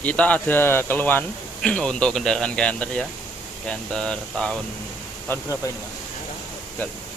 Kita ada keluhan untuk kendaraan Canter ya. Canter tahun berapa ini mas?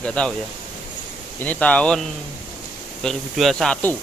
Nggak tahu ya. Ini tahun 2021,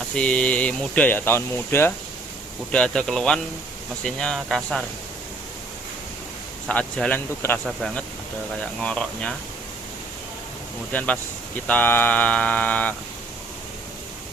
masih muda ya, tahun muda. Udah ada keluhan mesinnya kasar. Saat jalan tuh kerasa banget, ada kayak ngoroknya. Kemudian pas kita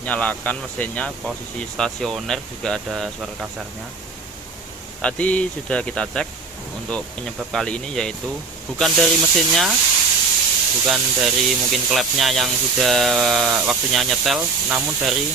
nyalakan mesinnya, posisi stasioner juga ada suara kasarnya. Tadi sudah kita cek untuk penyebab kali ini, yaitu bukan dari mesinnya, bukan dari mungkin klepnya yang sudah waktunya nyetel, namun dari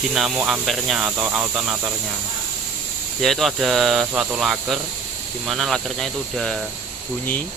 dinamo ampernya atau alternatornya. Yaitu ada suatu laker, dimana lakernya itu udah bunyi,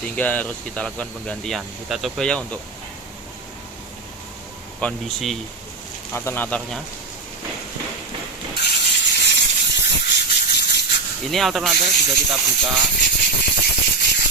sehingga harus kita lakukan penggantian. Kita coba ya untuk kondisi alternatornya. Ini alternator sudah kita buka.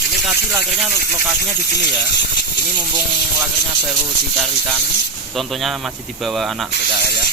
Ini tadi lakernya lokasinya di sini ya. Ini mumpung lakernya baru dicarikan, contohnya masih di bawah anak PKL ya,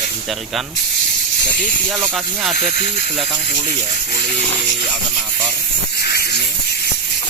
baru dicarikan. Jadi dia lokasinya ada di belakang puli ya, puli alternator ini.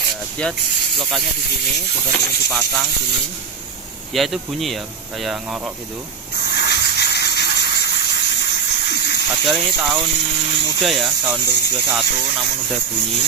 Ya, dia lokasinya di sini, kemudian ini dipasang sini. Ya itu bunyi ya, kayak ngorok gitu. Padahal ini tahun muda ya, tahun 2021, namun udah bunyi.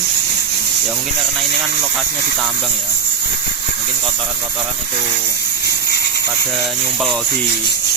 Ya mungkin karena ini kan lokasinya di tambang ya, mungkin kotoran-kotoran itu pada nyumpel di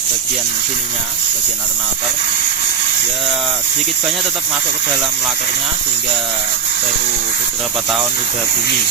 bagian sininya, bagian alternator. Ya sedikit banyak tetap masuk ke dalam lakernya, sehingga baru beberapa tahun udah bunyi.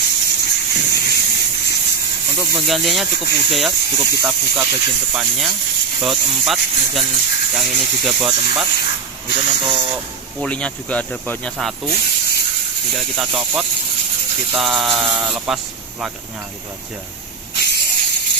Untuk penggantiannya cukup mudah ya, cukup kita buka bagian depannya, baut 4, kemudian yang ini juga baut 4. Kemudian untuk pulinya juga ada bautnya 1, tinggal kita copot, kita lepas lakernya gitu aja.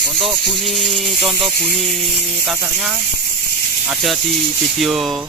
Untuk bunyi, contoh bunyi kasarnya ada di video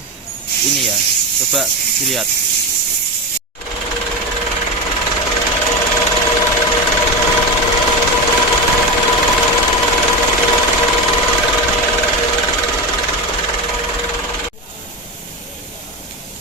ini ya, coba dilihat.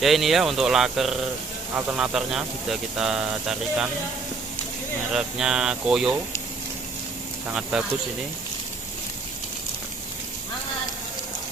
Ya ini ya untuk laker alternatornya sudah kita carikan, mereknya Koyo, sangat bagus ini.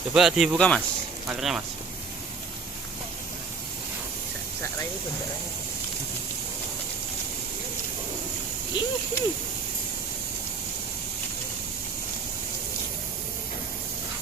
Coba dibuka mas, lakernya mas.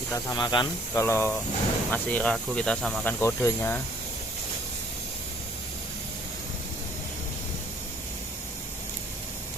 Kita samakan, kalau masih ragu kita samakan kodenya.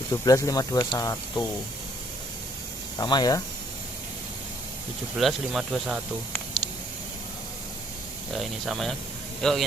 17521 sama ya, 17521 ya, ini sama ya. Yuk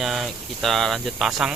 kita lanjut pasang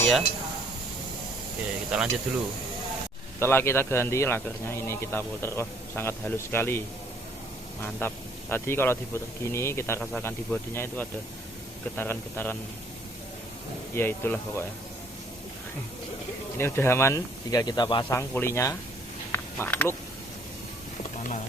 ini ya. Oke, kita lanjut dulu. Setelah kita ganti lakernya, ini kita putar, oh sangat halus sekali, mantap. Tadi kalau diputar gini kita rasakan di bodinya itu ada getaran-getaran, ya itulah pokoknya. Ini udah aman, tinggal kita pasang pulinya. Makhluk mana?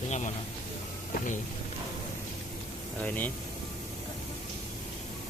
Pulinya mana? Ini. Nah, ini.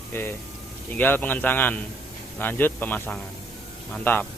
Oke, tinggal pengencangan. Lanjut pemasangan. Mantap.